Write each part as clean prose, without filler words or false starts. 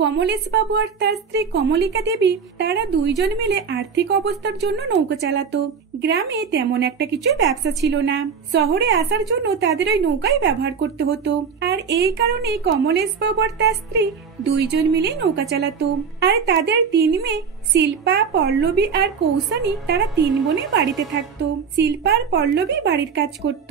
কমলেশ বাবু আর তার স্ত্রী কমলিকা দেবী তারা দুইজন মিলে আর্থিক অবস্থার জন্য নৌকা চালাতো। গ্রামে তেমন একটা কিছু ব্যবসা ছিল না, শহরে আসার জন্য তাদের ওই নৌকাই ব্যবহার করতে হতো। আর এই কারণে কমলেশ বাবু আর তার স্ত্রী দুইজন মিলে নৌকা চালাতো। আর তাদের 3 মেয়ে শিল্পা, পল্লবী আর কৌশানী, তারা 3 বোনে বাড়িতে থাকতো। শিল্পা আর পল্লবী বাড়ির কাজ করত।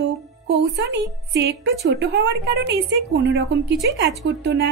কৌশানী সে একটু ছোট হওয়ার কারণে সে কোনো রকম কিছুই কাজ করতো না।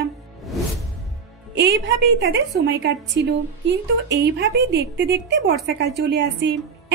এইভাবেই তাদের সময় কাটছিল। কিন্তু এইভাবেই দেখতে দেখতে বর্ষাকাল চলে আসে।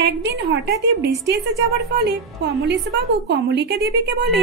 একদিন হঠাৎই বৃষ্টি এসে যাওয়ার ফলে কমলেশ বাবু কমলিকা দেবীকে বলে,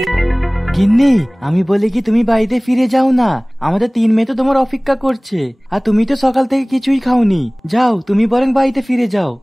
গিন্নি, আমি বলি কি তুমি বাড়িতে ফিরে যাও না, আমাদের 3 মেয়ে তো তোমার অপেক্ষা করছে, আর তুমি তো সকাল থেকে কিছুই খাওনি। যাও, তুমি বরং বাড়িতে ফিরে যাও।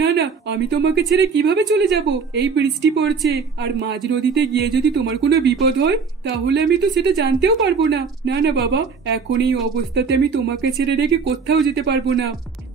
না না, আমি তোমাকে ছেড়ে কিভাবে চলে যাব? এই বৃষ্টি পড়ছে, আর মাঝ নদীতে গিয়ে যদি তোমার কোনো বিপদ হয় তাহলে আমি তো সেটা জানতেও পারবো না। না না বাবা, এখন এই অবস্থাতে আমি তোমাকে ছেড়ে রেখে কোথাও যেতে পারবো না।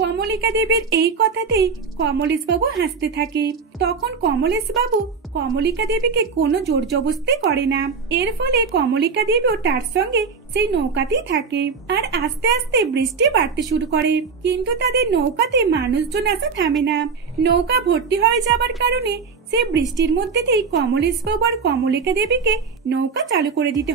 কমলিকা দেবীর এই কথাতেই কমলেশ বাবু হাসতে থাকে। তখন কমলেশ বাবু কমলিকা দেবীকে কোনো জোর জবরদস্তি করে না। এর ফলে কমলিকা দেবীও তার সঙ্গে সেই নৌকাতেই থাকে। আর আস্তে আস্তে বৃষ্টি বাড়তে শুরু করে, কিন্তু তাদের নৌকাতে মানুষজন আসা থামে না। নৌকা ভর্তি হয়ে যাবার কারণে সে বৃষ্টির মধ্যেতেই কমলেশ বাবু আর কমলিকা দেবীকে নৌকা চালু করে দিতে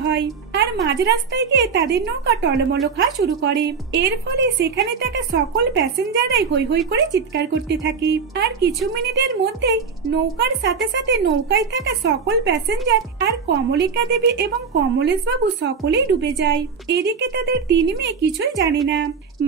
হয়। আর মাঝ রাস্তায় গিয়ে তাদের নৌকা টলমল খাওয়া শুরু করে। এর ফলে সেখানে থাকা সকল প্যাসেঞ্জাররাই হই হই করে চিৎকার করতে থাকে। আর কিছু মিনিটের মধ্যেই নৌকার সাথে সাথে নৌকায় থাকা সকল প্যাসেঞ্জার আর কমলিকা দেবী এবং কমলেশ বাবু সকলেই ডুবে যায়। এদিকে তাদের 3 মেয়ে কিছুই জানে না।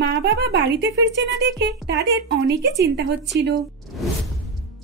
মা বাবা বাড়িতে ফিরছে না দেখে তাদের অনেকে চিন্তা হচ্ছিল।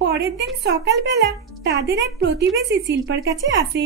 পরের দিন সকালবেলা তাদের এক প্রতিবেশী শিল্পার কাছে আসে।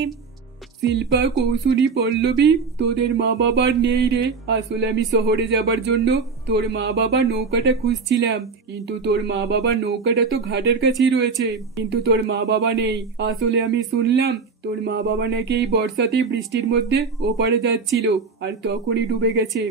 শিল্পা, কৌশলী, পল্লবী, তোদের মা বাবার নেই রে। আসলে আমি শহরে যাবার জন্য তোর মা বাবার নৌকাটা খুঁজছিলাম, কিন্তু তোর মা বাবার নৌকাটা তো ঘাটের কাছেই রয়েছে, কিন্তু তোর মা বাবা নেই। আসলে আমি শুনলাম তোর মা বাবা নাকি এই বর্ষাতেই বৃষ্টির মধ্যে ওপারে যাচ্ছিল, আর তখনই ডুবে গেছে।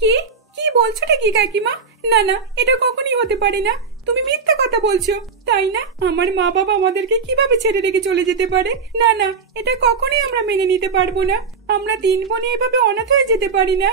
কি কি বলছোটা কি কাকিমা? না না, এটা কখনই হতে পারে না। তুমি মিথ্যা কথা বলছো, তাই না? আমার মা বাবা আমাদেরকে কিভাবে ছেড়ে রেখে চলে যেতে পারে? না না, এটা কখনোই আমরা মেনে নিতে পারবো না। আমরা 3 বোনে এভাবে অনাথ হয়ে যেতে পারি না।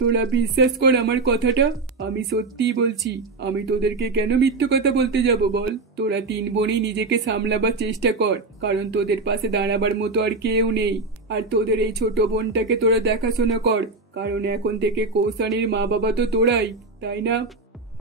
তোরা বিশ্বাস কর আমার কথাটা, আমি সত্যিই বলছি। আমি তোদেরকে কেন মিথ্যে কথা বলতে যাব বল? তোরা 3 বোনই নিজেকে সামলাবার চেষ্টা কর, কারণ তোদের পাশে দাঁড়াবার মতো আর কেউ নেই। আর তোদের এই ছোট বোনটাকে তোরা দেখাশোনা কর, কারণ এখন থেকে কৌশানীর মা বাবা তো তোরাই, তাই না?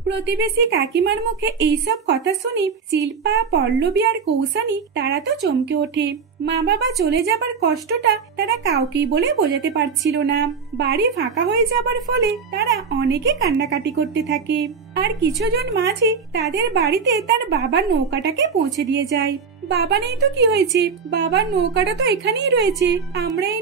প্রতিবেশী কাকিমার মুখে এইসব কথা শুনি শিল্পা, পল্লবী আর কৌশানী তারা তো চমকে ওঠে। মা বাবা চলে যাবার কষ্টটা তারা কাউকেই বলে বোঝাতে পারছিল না। বাড়ি ফাঁকা হয়ে যাবার ফলে তারা অনেকে কান্নাকাটি করতে থাকে। আর কিছুজন মাঝি তাদের বাড়িতে তার বাবার নৌকাটাকে পৌঁছে দিয়ে যায়। বাবা নেই তো কি হয়েছে, বাবার নৌকাটা তো এখানেই রয়েছে। আমরা এই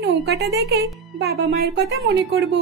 নৌকাটা দেখে বাবা মায়ের কথা মনে করব,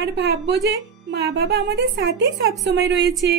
আর ভাববো যে মা বাবা আমাদের সাথে সব সময় রয়েছে।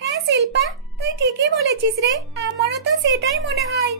হ্যাঁ শিল্পা, তুই ঠিকই বলেছিস রে, আমারও তো সেটাই মনে হয়।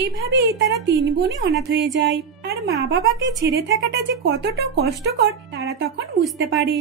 এইভাবেই তারা 3 বোনই অনাথ হয়ে যায়। আর মা বাবাকে ছেড়ে থাকাটা যে কতটা কষ্টকর তারা তখন বুঝতে পারে।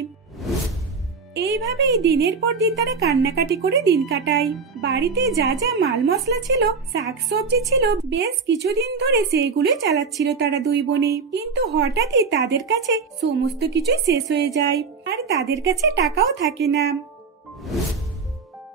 এইভাবেই দিনের পর দিন তারা কান্নাকাটি করে দিন কাটায়। বাড়িতে যা যা মাল মশলা ছিল, শাকসবজি ছিল, বেশ কিছুদিন ধরে সেগুলোই চালাচ্ছিল তারা 2 বোনে। কিন্তু হঠাৎই তাদের কাছে সমস্ত কিছুই শেষ হয়ে যায়, আর তাদের কাছে টাকাও থাকে না।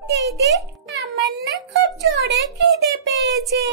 দিদি, আমার না খুব জোরে খিদে পেয়েছে,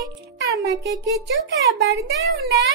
আমাকে কিছু খাবার দাও না।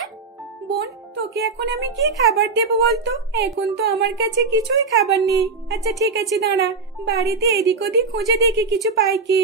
বোন, তোকে এখন আমি কি খাবার দেবো বলতো? এখন তো আমার কাছে কিছুই খাবার নেই। আচ্ছা ঠিক আছে, দাঁড়া, বাড়িতে এদিক ওদিক খুঁজে দেখি কিছু পাই কি।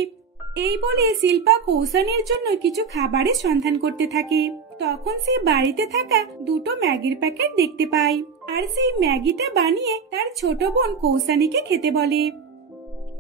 এই বলে শিল্পা কৌশানীর জন্য কিছু খাবারের সন্ধান করতে থাকে। তখন সে বাড়িতে থাকা 2টো ম্যাগির প্যাকেট দেখতে পায়, আর সেই ম্যাগিটা বানিয়ে তার ছোট বোন কৌশানীকে খেতে বলে।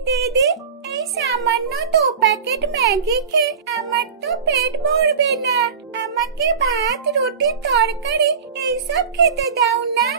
দিদি, এই সামান্য 2 প্যাকেট ম্যাগি খেয়ে আমার তো পেট ভরবে না। আমাকে ভাত, রুটি, তরকারি এইসব খেতে দাও না।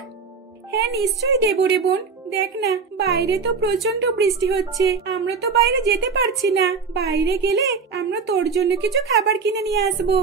হ্যাঁ নিশ্চয়ই দেবো রে বোন। দেখ না, বাইরে তো প্রচন্ড বৃষ্টি হচ্ছে, আমরা তো বাইরে যেতে পারছি না। বাইরে গেলে আমরা তোর জন্য কিছু খাবার কিনে নিয়ে আসবো।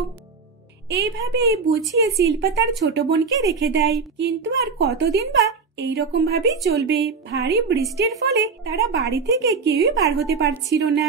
এইভাবে বুঝিয়ে শিল্পা তার ছোট বোনকে রেখে দেয়। কিন্তু আর কতদিন বা এইরকম ভাবেই চলবে। ভারী বৃষ্টির ফলে তারা বাড়ি থেকে কেউই বার হতে পারছিল না।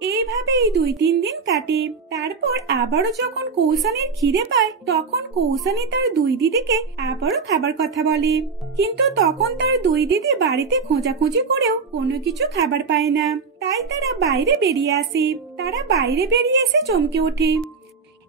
এইভাবেই 2-3 দিন কাটে। তারপর আবারও যখন কৌশানীর খিদে পায় তখন কৌশানী তার 2 দিদিকে আবারও খাবার কথা বলে, কিন্তু তখন তার 2 দিদি বাড়িতে খোঁজাখুঁজি করেও কোনো কিছু খাবার পায় না। তাই তারা বাইরে বেরিয়ে আসে। তারা বাইরে বেরিয়ে এসে চমকে ওঠে,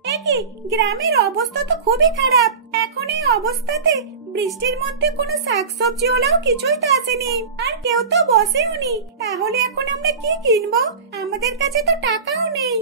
একই গ্রামের অবস্থা তো খুবই খারাপ। এখন এই অবস্থাতে বৃষ্টির মধ্যে কোনো শাকসবজি হলেও কিছুই তো আসেনি, আর কেউ তো বসেও নি। তাহলে এখন আমরা কি কিনবো? আমাদের কাছে তো টাকাও নেই।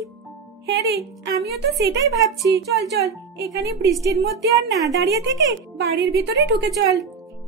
হ্যাঁ রে, আমিও তো সেটাই ভাবছি। চল চল, এখানে বৃষ্টির মধ্যে আর না দাঁড়িয়ে থেকে বাড়ির ভিতরে ঢুকে চল।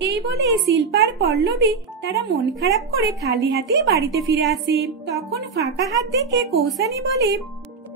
এই বলে শিল্পা আর পল্লবী তারা মন খারাপ করে খালি হাতে বাড়িতে ফিরে আসে। তখন ফাঁকা হাত দেখে কৌশানী বলে,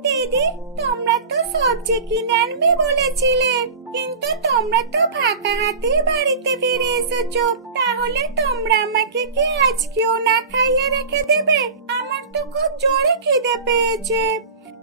দিদি, তোমরা তো সবজি কিনে আনবে বলেছিলে, কিন্তু তোমরা তো ফাঁকা হাতে বাড়িতে ফিরে এসেছো। তাহলে তোমরা আমাকে কি আজকেও না খাইয়ে রেখে দেবে? আমার তো খুব জোরে খিদে পেয়েছে।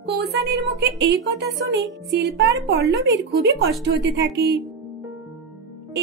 কৌশানীর মুখে এই কথা শুনে শিল্পা আর পল্লবীর খুবই কষ্ট হতে থাকে।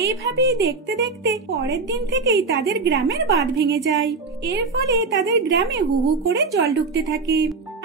এইভাবেই দেখতে দেখতে পরের দিন থেকেই তাদের গ্রামের বাঁধ ভেঙে যায়। এর ফলে তাদের গ্রামে হু হু করে জল ঢুকতে থাকে,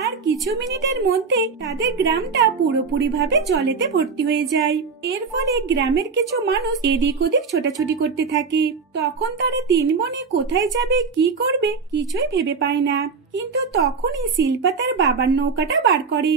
আর কিছু মিনিটের মধ্যে তাদের গ্রামটা পুরোপুরি ভাবে জলেতে ভর্তি হয়ে যায়। এর ফলে গ্রামের কিছু মানুষ এদিক ওদিক ছোটাছুটি করতে থাকে। তখন তারা 3 বোনে কোথায় যাবে, কি করবে কিছুই ভেবে পায় না। কিন্তু তখনই শিল্পা তার বাবার নৌকাটা বার করে।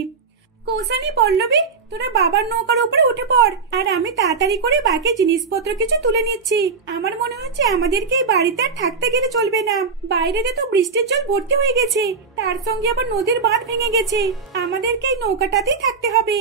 কৌশানী, পল্লবী, তোরা বাবার নৌকার উপরে উঠে পড়, আর আমি তাড়াতাড়ি করে বাকি জিনিসপত্র কিছু তুলে নিচ্ছি। আমার মনে হচ্ছে আমাদেরকে এই বাড়িতে আর থাকতে গেলে চলবে না। বাইরেতে তো বৃষ্টির জল ভর্তি হয়ে গেছে, তার সঙ্গে আবার নদীর বাঁধ ভেঙে গেছে। আমাদেরকে এই নৌকাটাতেই থাকতে হবে।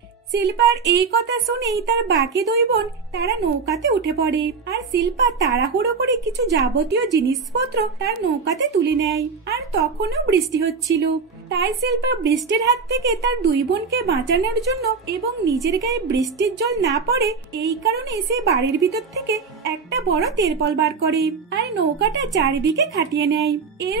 শিল্পার এই কথা শুনেই তার বাকি 2 বোন তারা নৌকাতে উঠে পড়ে, আর শিল্পা তাড়াহুড়ো করে কিছু যাবতীয় জিনিসপত্র তার নৌকাতে তুলে নেয়। আর তখনও বৃষ্টি হচ্ছিল, তাই শিল্পা বৃষ্টির হাত থেকে তার 2 বোনকে বাঁচানোর জন্য এবং নিজের গায়ে বৃষ্টির জল না পড়ে এই কারণে সে বাড়ির ভিতর থেকে একটা বড় তেরপল বার করে আর নৌকাটা চারিদিকে খাটিয়ে নেয়। এর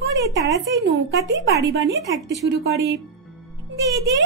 ফলে তারা সেই নৌকাতেই বাড়ি বানিয়ে থাকতে শুরু করে। দিদি,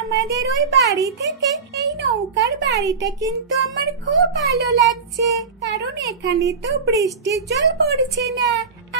আমাদের ওই বাড়ি থেকে এই নৌকার বাড়িটা কিন্তু আমার খুব ভালো লাগছে, কারণ এখানে তো বৃষ্টির জল পড়ছে না,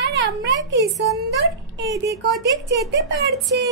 আর আমরা কি সুন্দর এদিক ওদিক যেতে পারছি।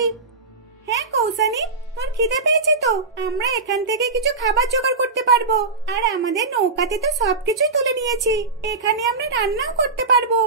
হ্যাঁ কৌশানী, তোর খিদে পেয়েছে তো? আমরা এখান থেকে কিছু খাবার জোগাড় করতে পারবো, আর আমাদের নৌকাতে তো সবকিছুই তুলে নিয়েছি, এখানে আমরা রান্নাও করতে পারবো।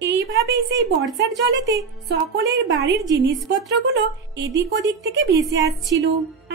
এইভাবেই সেই বর্ষার জলেতে সকলের বাড়ির জিনিসপত্রগুলো এদিক ওদিক থেকে ভেসে আসছিল।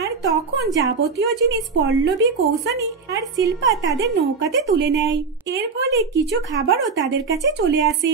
আর তখন যাবতীয় জিনিস পল্লবী, কৌশানী আর শিল্পা তাদের নৌকাতে তুলে নেয়। এর ফলে কিছু খাবারও তাদের কাছে চলে আসে।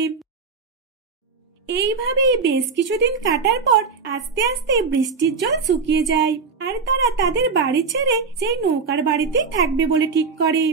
এইভাবেই বেশ কিছুদিন কাটার পর আস্তে আস্তে বৃষ্টির জল শুকিয়ে যায়, আর তারা তাদের বাড়ি ছেড়ে সেই নৌকার বাড়িতেই থাকবে বলে ঠিক করে।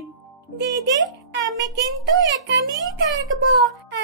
দিদি, আমি কিন্তু এখানেই থাকবো,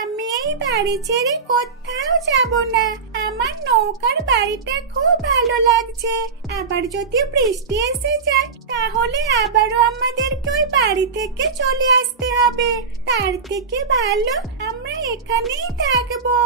আমি এই বাড়ি ছেড়ে কোথাও যাব না। আমার নৌকার বাড়িটা খুব ভালো লাগছে। আবার যদি বৃষ্টি এসে যায় তাহলে আবারও আমাদেরকে ওই বাড়ি থেকে চলে আসতে হবে। তার থেকে ভালো আমরা এখানেই থাকবো।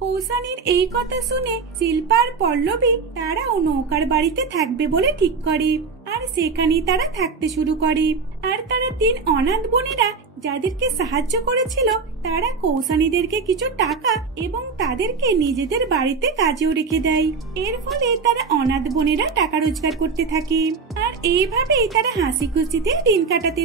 কৌশানীর এই কথা শুনে শিল্পা আর পল্লবী তারাও নৌকার বাড়িতে থাকবে বলে ঠিক করে, আর সেখানেই তারা থাকতে শুরু করে। আর তারা 3 অনাথ বোনেরা যাদেরকে সাহায্য করেছিল তারা কৌশানীদেরকে কিছু টাকা এবং তাদেরকে নিজেদের বাড়িতে কাজেও রেখে দেয়। এর ফলে তারা অনাথ বোনেরা টাকা রোজগার করতে থাকে, আর এইভাবেই তারা হাসি খুশিতে দিন কাটাতে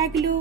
লাগলো।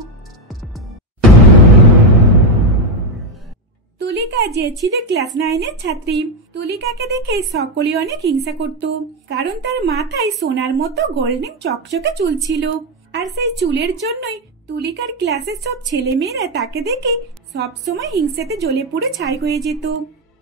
তুলিকা যে ছিল ক্লাস 9-এর ছাত্রী, তুলিকাকে দেখে সকলে অনেক হিংসা করত, কারণ তার মাথায় সোনার মতো গোল্ডেন চকচকে চুল ছিল। আর সেই চুলের জন্যই তুলিকার ক্লাসের সব ছেলে মেয়েরা তাকে দেখে সব সময় হিংসাতে জ্বলে পুড়ে ছাই হয়ে যেত।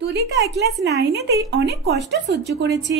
তুলিকা ক্লাস 9-এতেই অনেক কষ্ট সহ্য করেছে।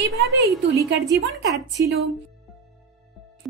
এইভাবেই তুলিকার জীবন কাটছিল।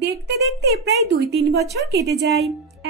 দেখতে দেখতে প্রায় 2-3 বছর কেটে যায়।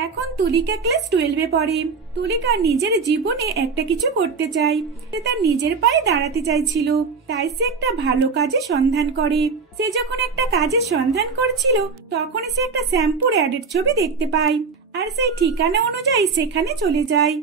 এখন তুলিকা ক্লাস 12-এ পড়ে। তুলিকা নিজের জীবনে একটা কিছু করতে চায়, সে তার নিজের পায়ে দাঁড়াতে চাইছিল, তাই সে একটা ভালো কাজে সন্ধান করে। সে যখন একটা কাজের সন্ধান করছিল তখন সে একটা শ্যাম্পুর অ্যাডের ছবি দেখতে পায়, আর সেই ঠিকানা অনুযায়ী সেখানে চলে যায়।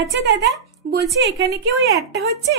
আচ্ছা দাদা, বলছি এখানে কি ওই অ্যাডটা হচ্ছে?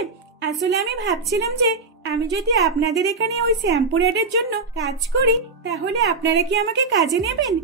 আসলে আমি ভাবছিলাম যে আমি যদি আপনাদের এখানে ওই শ্যাম্পুর অ্যাডের জন্য কাজ করি তাহলে আপনারা কি আমাকে কাজে নেবেন?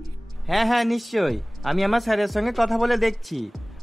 হ্যাঁ হ্যাঁ নিশ্চয়ই, আমি আমার স্যারের সঙ্গে কথা বলে দেখছি।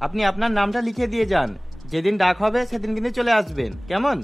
আপনি আপনার নামটা লিখে দিয়ে যান, যেদিন ডাক হবে সেদিন কিন্তু চলে আসবেন, কেমন?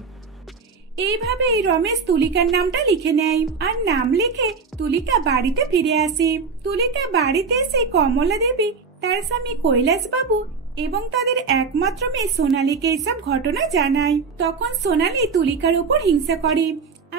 এইভাবেই রমেশ তুলিকার নামটা লিখে নেয় আর নাম লিখে তুলিকা বাড়িতে ফিরে আসে। তুলিকা বাড়িতে এসে কমলা দেবী, তার স্বামী কৈলাস বাবু এবং তাদের একমাত্র মেয়ে সোনালীকে এসব ঘটনা জানায়। তখন সোনালী তুলিকার উপর হিংসা করে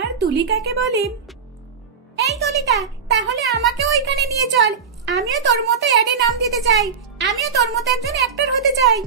আর তুলিকাকে বলে, এই তুলিকা, তাহলে আমাকেও ওইখানে নিয়ে চল, আমিও তোর মতো অ্যাডে নাম দিতে চাই, আমিও তোর মতো একজন অ্যাক্টর হতে চাই।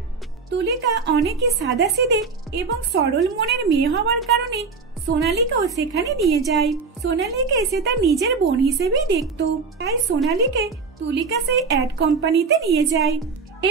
তুলিকা অনেকই সাদাসিধে এবং সরল মনের মেয়ে হওয়ার কারণে সোনালীকেও সেখানে নিয়ে যায়। সোনালীকে সে তার নিজের বোন হিসেবেই দেখতো, তাই সোনালীকে তুলিকা সেই অ্যাড কোম্পানিতে নিয়ে যায়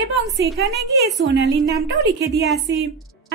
এবং সেখানে গিয়ে সোনালীর নামটাও লিখে দিয়ে আসে।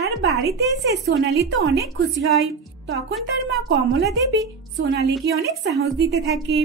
আর বাড়িতে এসে সোনালী তো অনেক খুশি হয়। তখন তার মা কমলা দেবী সোনালীকে অনেক সাহস দিতে থাকে।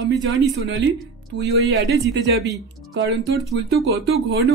আমি জানি সোনালি, তুই ওই অ্যাডে জিতে যাবি, কারণ তোর চুল তো কত ঘন,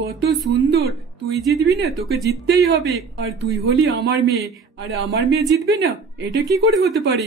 কত সুন্দর। তুই জিতবি না, তোকে জিততেই হবে। আর তুই হলি আমার মেয়ে, আর আমার মেয়ে জিতবে না, এটা কি করে হতে পারে?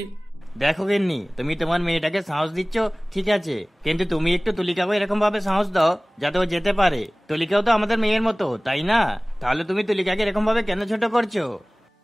দেখো গিন্নি, তুমি তোমার মেয়েটাকে সাহস দিচ্ছ ঠিক আছে, কিন্তু তুমি একটু তুলিকাকে এরকম ভাবে সাহস দাও যাতে ও যেতে পারে। তুলিকাও তো আমাদের মেয়ের মতো, তাই না? তাহলে তুমি তুলিকাকে এরকম ভাবে কেন ছোট করছো?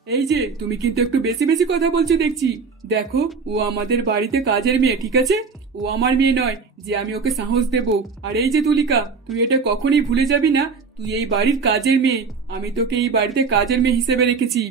এই যে, তুমি কিন্তু একটু বেশি বেশি কথা বলছো দেখছি। দেখো, ও আমাদের বাড়িতে কাজের মেয়ে, ঠিক আছে? ও আমার মেয়ে নয় যে আমি ওকে সাহস দেব। আর এই যে তুলিকা, তুই এটা কখনই ভুলে যাবি না, তুই এই বাড়ির কাজের মেয়ে। আমি তোকে এই বাড়িতে কাজের মেয়ে হিসেবে রেখেছি।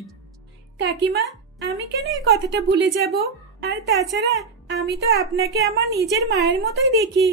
কাকিমা, আমি কেন এই কথাটা ভুলে যাব? আর তাছাড়া আমি তো আপনাকে আমার নিজের মায়ের মতোই দেখি।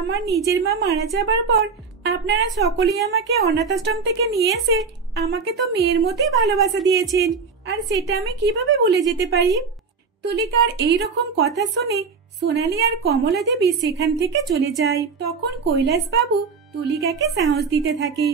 আমার নিজের মা মারা যাবার পর আপনারা সকলেই আমাকে অনাথ আশ্রম থেকে নিয়ে এসে আমাকে তো মেয়ের মতোই ভালোবাসা দিয়েছেন, আর সেটা আমি কিভাবে ভুলে যেতে পারি? তুলিকার এইরকম কথা শুনে সোনালী আর কমলা দেবী সেখান থেকে চলে যায়। তখন কৈলাস বাবু তুলিকাকে সাহস দিতে থাকে।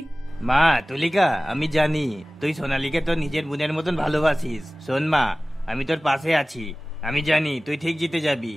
মা তুলিকা, আমি জানি তুই সোনালীকে তোর নিজের বোনের মতন ভালোবাসিস। শোন মা, আমি তোর পাশে আছি, আমি জানি তুই ঠিক জিতে যাবি।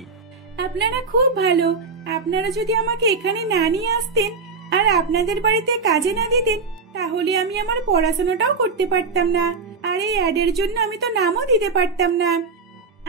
আপনারা খুব ভালো। আপনারা যদি আমাকে এখানে না নিয়ে আসতেন আর আপনাদের বাড়িতে কাজে না দিতেন, তাহলে আমি আমার পড়াশোনাটাও করতে পারতাম না, আর এই অ্যাডের জন্য আমি তো নামও দিতে পারতাম না।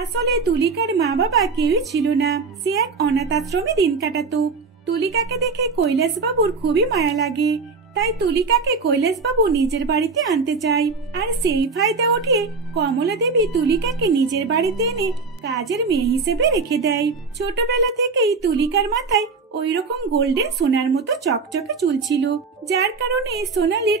আসলে তুলিকার মা বাবা কেউই ছিল না, সে এক অনাথ আশ্রমে দিন কাটাতো। তুলিকাকে দেখে কৈলাস বাবুর খুবই মায়া লাগে, তাই তুলিকাকে কৈলাস বাবু নিজের বাড়িতে আনতে চায়। আর সেই ফায়দা উঠিয়ে কমলা দেবী তুলিকাকে নিজের বাড়িতে এনে কাজের মেয়ে হিসেবে রেখে দেয়। ছোটবেলা থেকেই তুলিকার মাথায় ওই রকম গোল্ডেন সোনার মতো চকচকে চুল ছিল, যার কারণে সোনালীর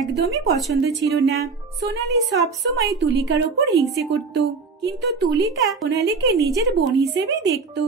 একদমই পছন্দ ছিল না। সোনালী সবসময় তুলিকার ওপর হিংসে করত, কিন্তু তুলিকা সোনালীকে নিজের বোন হিসেবে দেখত।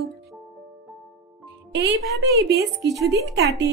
এইভাবেই বেশ কিছুদিন কাটে।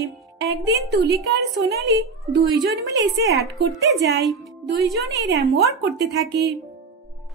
একদিন তুলিকা আর সোনালী দুইজন মিলে এসে অ্যাড করতে যায়। দুইজনে র্যামওয়ার্ক করতে থাকে।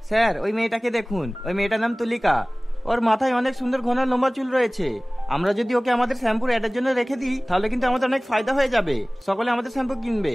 স্যার, ওই মেয়েটাকে দেখুন, ওই মেয়েটার নাম তুলিকা। ওর মাথায় অনেক সুন্দর ঘন লম্বা চুল রয়েছে। আমরা যদি ওকে আমাদের শ্যাম্পুর অ্যাডের জন্য রেখে দিই, তাহলে কিন্তু আমাদের অনেক ফায়দা হয়ে যাবে, সকলে আমাদের শ্যাম্পু কিনবে।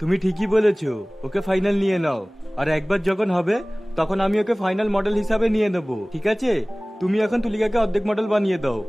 তুমি ঠিকই বলেছো, ওকে ফাইনাল নিয়ে নাও। আর একবার যখন হবে তখন আমি ওকে ফাইনাল মডেল হিসাবে নিয়ে নেবো, ঠিক আছে? তুমি এখন তুলিকাকে অর্ধেক মডেল বানিয়ে দাও।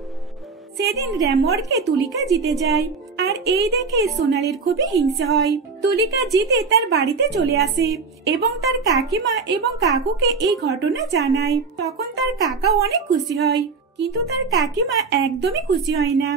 সেদিন র্যামওয়ার্কে তুলিকা জিতে যায়, আর এই দেখে সোনালীর খুবই হিংসা হয়। তুলিকা জিতে তার বাড়িতে চলে আসে এবং তার কাকিমা এবং কাকুকে এই ঘটনা জানায়। তখন তার কাকাও অনেক খুশি হয়, কিন্তু তার কাকিমা একদমই খুশি হয় না।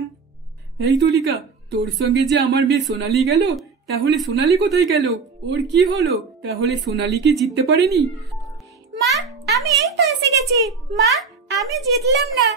এই তুলিকা, তোর সঙ্গে যে আমার মেয়ে সোনালী গেল, তাহলে সোনালী কোথায় গেল? ওর কি হলো? তাহলে সোনালী কি জিততে পারেনি? মা, আমি এই তো এসে গেছি। মা, আমি জিতলাম না।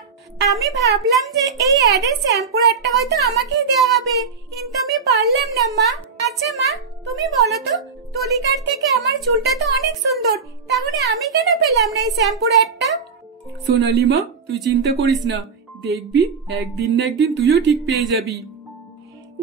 আমি ভাবলাম যে এই অ্যাডের শ্যাম্পুর একটা হয়তো আমাকেই দেওয়া হবে, কিন্তু আমি পারলাম না মা। আচ্ছা মা, তুমি বলো তো, তুলিকার থেকে আমার চুলটা তো অনেক সুন্দর, তাহলে আমি কেন পেলাম না এই শ্যাম্পুর একটা? সোনালী মা, তুই চিন্তা করিস না, দেখবি একদিন না একদিন তুইও ঠিক পেয়ে যাবি।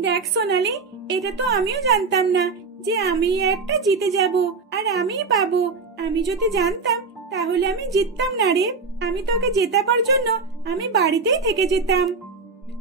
দেখ সোনালী, এটা তো আমিও জানতাম না যে আমি একটা জিতে যাব আর আমিই পাবো। আমি যদি জানতাম তাহলে আমি জিততাম না রে। আমি তোকে জেতাবার জন্য আমি বাড়িতেই থেকে যেতাম।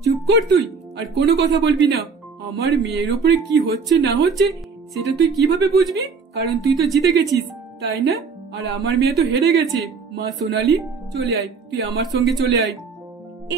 চুপ কর তুই, আর কোনো কথা বলবি না। আমার মেয়ের উপরে কি হচ্ছে না হচ্ছে সেটা তুই কিভাবে বুঝবি? কারণ তুই তো জিতে গেছিস, তাই না? আর আমার মেয়ে তো হেরে গেছে। মা সোনালী, চলে আয়, তুই আমার সঙ্গে চলে আয়।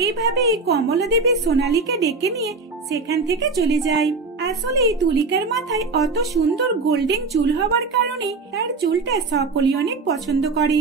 এইভাবে কমলা দেবী সোনালীকে ডেকে নিয়ে সেখান থেকে চলে যায়। আসলে এই তুলিকার মাথায় অত সুন্দর গোল্ডেন চুল হওয়ার কারণে তার চুলটা সকলেই অনেক পছন্দ করে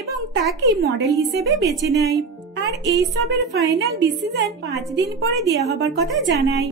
এবং তাকে মডেল হিসেবে বেছে নেয়। আর এইসবের ফাইনাল ডিসিশন 5 দিন পরে দেওয়া হবার কথা জানায়।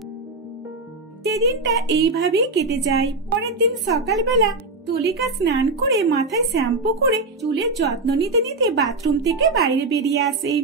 সেদিনটা এইভাবেই কেটে যায়। পরের দিন সকালবেলা তুলিকা স্নান করে মাথায় শ্যাম্পু করে চুলের যত্ন নিতে নিতে বাথরুম থেকে বাইরে বেরিয়ে আসে।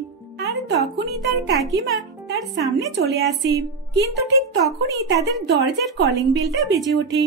আর তখনই তার কাকিমা তার সামনে চলে আসে। কিন্তু ঠিক তখনই তাদের দরজার কলিং বেলটা বেজে ওঠে।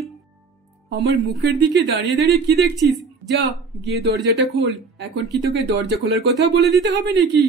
আমার মুখের দিকে দাঁড়িয়ে দাঁড়িয়ে কি দেখছিস? যা গিয়ে দরজাটা খোল। এখন কি তোকে দরজা খোলার কথা বলে দিতে হবে নাকি?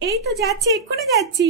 এই তো যাচ্ছি, এক্ষুনি যাচ্ছি।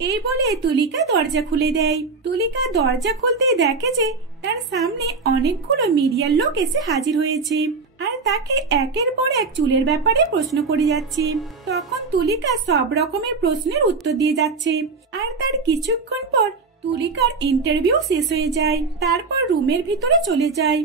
এই বলে তুলিকা দরজা খুলে দেয়। তুলিকা দরজা খুলতেই দেখে যে তার সামনে অনেকগুলো মিডিয়ার লোক এসে হাজির হয়েছে আর তাকে একের পর এক চুলের ব্যাপারে প্রশ্ন করে যাচ্ছে। তখন তুলিকা সব রকমের প্রশ্নের উত্তর দিয়ে যাচ্ছে। আর তার কিছুক্ষণ পর তুলিকার ইন্টারভিউ শেষ হয়ে যায়। তারপর রুমের ভিতরে চলে যায়।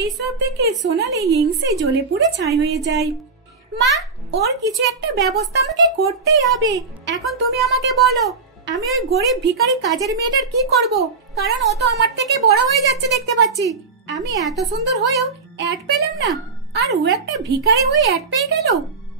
এইসব দেখে সোনালি হিংসে জ্বলে পুড়ে ছাই হয়ে যায়। মা, ওর কিছু একটা ব্যবস্থা আমাকে করতেই হবে। এখন তুমি আমাকে বলো, আমি ওই গরিব ভিখারি কাজের মেয়েটার কি করব? কারণ ও তো আমার থেকে বড় হয়ে যাচ্ছে দেখতে পাচ্ছি। আমি এত সুন্দর হয়েও অ্যাড পেলাম না, আর ও একটা ভিখারি হয়ে অ্যাড পেয়ে গেল।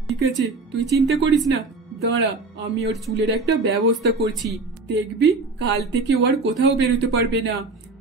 ঠিক আছে, তুই চিন্তা করিস না। দাঁড়া, আমি ওর চুলের একটা ব্যবস্থা করছি। দেখবি কাল থেকে ও আর কোথাও বেরোতে পারবে না,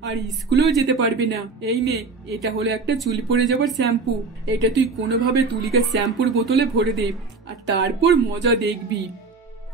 আর স্কুলেও যেতে পারবে না। এই নে, এটা হলো একটা চুল পড়ে যাবার শ্যাম্পু। এটা তুই কোনোভাবে তুলিকার শ্যাম্পুর বোতলে ভরে দে, আর তারপর মজা দেখবি।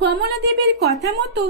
কমলা দেবীর কথা মতো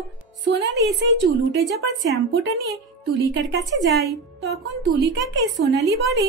সোনালি সেই চুল উঠে যাবার শ্যাম্পুটা নিয়ে তুলিকার কাছে যায়। তখন তুলিকাকে সোনালি বলে,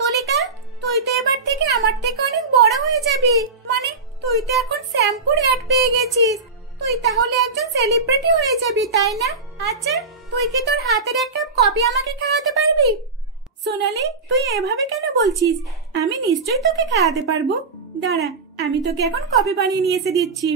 তুলিকা, তুই তো এবার থেকে আমার থেকে অনেক বড় হয়ে যাবি। মানে তুই তো এখন শ্যাম্পুর অ্যাড পেয়ে গেছিস। তুই তাহলে একজন সেলিব্রিটি হয়ে যাবি, তাই না? আচ্ছা, তুই কি তোর হাতের এক কাপ কফি আমাকে খাওয়াতে পারবি? সোনালি, তুই এভাবে কেন বলছিস? আমি নিশ্চয়ই তোকে খাওয়াতে পারবো। দাঁড়া, আমি তোকে এখন কফি বানিয়ে নিয়ে এসে দিচ্ছি।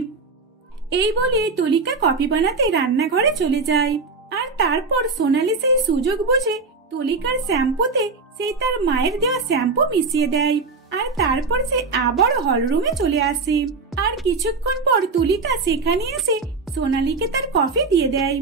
এই বলে তুলিকা কফি বানাতে রান্নাঘরে চলে যায়। আর তারপর সোনালি সেই সুযোগ বুঝে তুলিকার শ্যাম্পুতে সেই তার মায়ের দেওয়া শ্যাম্পু মিশিয়ে দেয়। আর তারপর সে আবার হলরুমে চলে আসে। আর কিছুক্ষণ পর তুলিকা সেখানে এসে সোনালিকে তার কফি দিয়ে দেয়।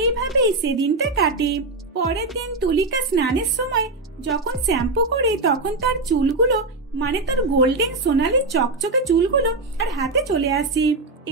এইভাবেই সেদিনটা কাটে। পরের দিন তুলিকা স্নানের সময় যখন শ্যাম্পু করে তখন তার চুলগুলো, মানে তার গোল্ডেন সোনালি চকচকে চুলগুলো তার হাতে চলে আসে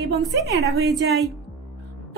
এবং সে ন্যাড়া হয়ে যায়।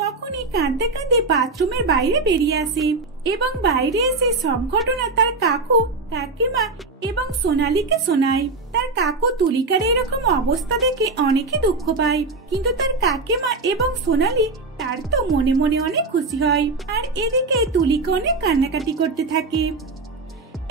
তখনই কাঁদতে কাঁদতে বাথরুমের বাইরে বেরিয়ে আসে এবং বাইরে এসে সব ঘটনা তার কাকু, কাকিমা এবং সোনালীকে শোনায়। তার কাকু তুলিকার এরকম অবস্থা দেখে অনেকে দুঃখ পায়, কিন্তু তার কাকিমা এবং সোনালী তার তো মনে মনে অনেক খুশি হয়। আর এদিকে তুলিকা অনেক কান্নাকাটি করতে থাকে।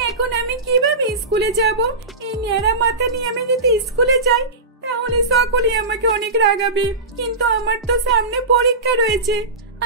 এখন আমি কিভাবে স্কুলে যাব? এই ন্যাড়া মাথা নিয়ে আমি যদি স্কুলে যাই তাহলে সকলেই আমাকে অনেক রাগাবে। কিন্তু আমার তো সামনে পরীক্ষা রয়েছে।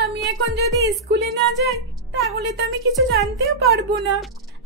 আমি এখন যদি স্কুলে না যাই তাহলে তো আমি কিছু জানতেও পারবো না।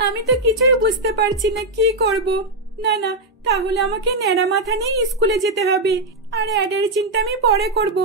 আমি তো কিছুই বুঝতে পারছি না কি করব। না না, তাহলে আমাকে ন্যাড়া মাথা নিয়ে স্কুলে যেতে হবে। আর অ্যাডের চিন্তা আমি পরে করব।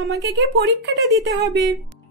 আমাকে গিয়ে পরীক্ষাটা দিতে হবে।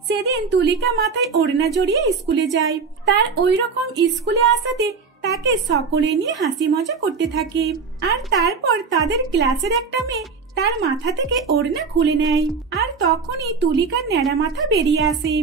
সেদিন তুলিকা মাথায় ওড়না জড়িয়ে স্কুলে যায়। তার ওই রকম স্কুলে আসাতে তাকে সকলে নিয়ে হাসি মজা করতে থাকে। আর তারপর তাদের ক্লাসের একটা মেয়ে তার মাথা থেকে ওড়না খুলে নেয়। আর তখনই তুলিকার ন্যাড়া মাথা বেরিয়ে আসে।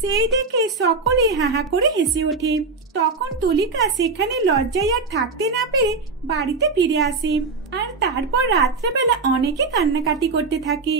সেই দেখে সকলে হাহা করে হেসে ওঠে। তখন তুলিকা সেখানে লজ্জায় আর থাকতে না পেরে বাড়িতে ফিরে আসে। আর তারপর রাত্রেবেলা অনেকে কান্নাকাটি করতে থাকে।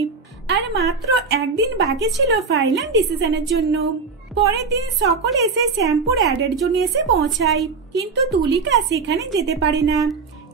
আর মাত্র একদিন বাকি ছিল ফাইনাল ডিসিশনের জন্য। পরের দিন সকলে এসে শ্যাম্পুর অ্যাডের জন্য এসে পৌঁছায়, কিন্তু তুলিকা সেখানে যেতে পারে না।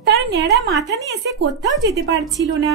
তার ন্যাড়া মাথা নিয়ে এসে কোথাও যেতে পারছিল না।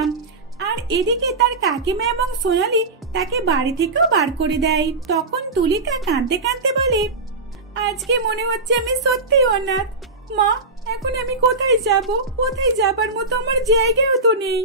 আর এদিকে তার কাকিমা এবং সোনালী তাকে বাড়ি থেকেও বার করে দেয়। তখন তুলিকা কাঁদতে কাঁদতে বলে, আজকে মনে হচ্ছে আমি সত্যিই অনাথ। মা, এখন আমি কোথায় যাব? কোথায় যাবার মতো আমার জায়গাও তো নেই।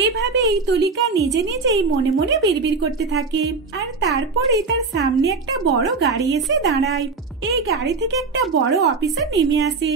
এইভাবেই তুলিকা নিজে নিজেই মনে মনে বিড়বিড় করতে থাকে। আর তারপরে তার সামনে একটা বড় গাড়ি এসে দাঁড়ায়। এই গাড়ি থেকে একটা বড় অফিসার নেমে আসে,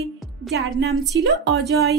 যার নাম ছিল অজয়।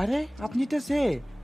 আরে আপনি তো সে,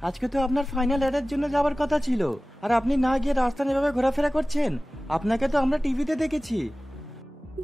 আজকে তো আপনার ফাইনাল অ্যাডের জন্য যাওয়ার কথা ছিল, আর আপনি না গিয়ে রাস্তা এভাবে ঘোরাফেরা করছেন। আপনাকে তো আমরা টিভিতে দেখেছি।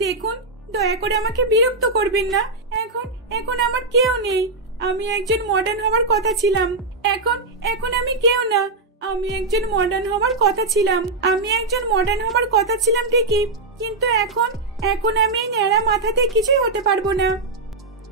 দেখুন, দয়া করে আমাকে বিরক্ত করবেন না। এখন আমার কেউ নেই। আমি একজন মডার্ন হওয়ার কথা ছিলাম। এখন আমি কেউ না। আমি একজন মডার্ন হওয়ার কথা ছিলাম। ঠিকই, কিন্তু এখন আমি এই ন্যাড়া মাথাতে কিছুই হতে পারবো না।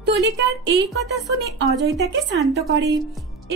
তুলিকার এই কথা শুনে অজয় তাকে শান্ত করে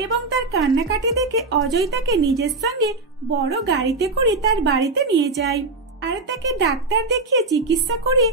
এবং তার কান্নাকাটি দেখে অজয় তাকে নিজের সঙ্গে বড় গাড়িতে করে তার বাড়িতে নিয়ে যায়। আর তাকে ডাক্তার দেখিয়ে চিকিৎসা করে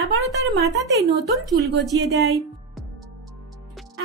আবারও তার মাথাতে নতুন চুল গজিয়ে দেয়।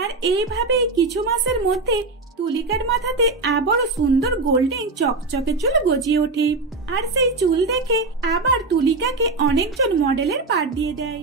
আর এইভাবেই কিছু মাসের মধ্যে তুলিকার মাথাতে আবারও সুন্দর গোল্ডেন চকচকে চুল গজিয়ে ওঠে। আর সেই চুল দেখে আবার তুলিকাকে অনেকজন মডেলের পার দিয়ে দেয়।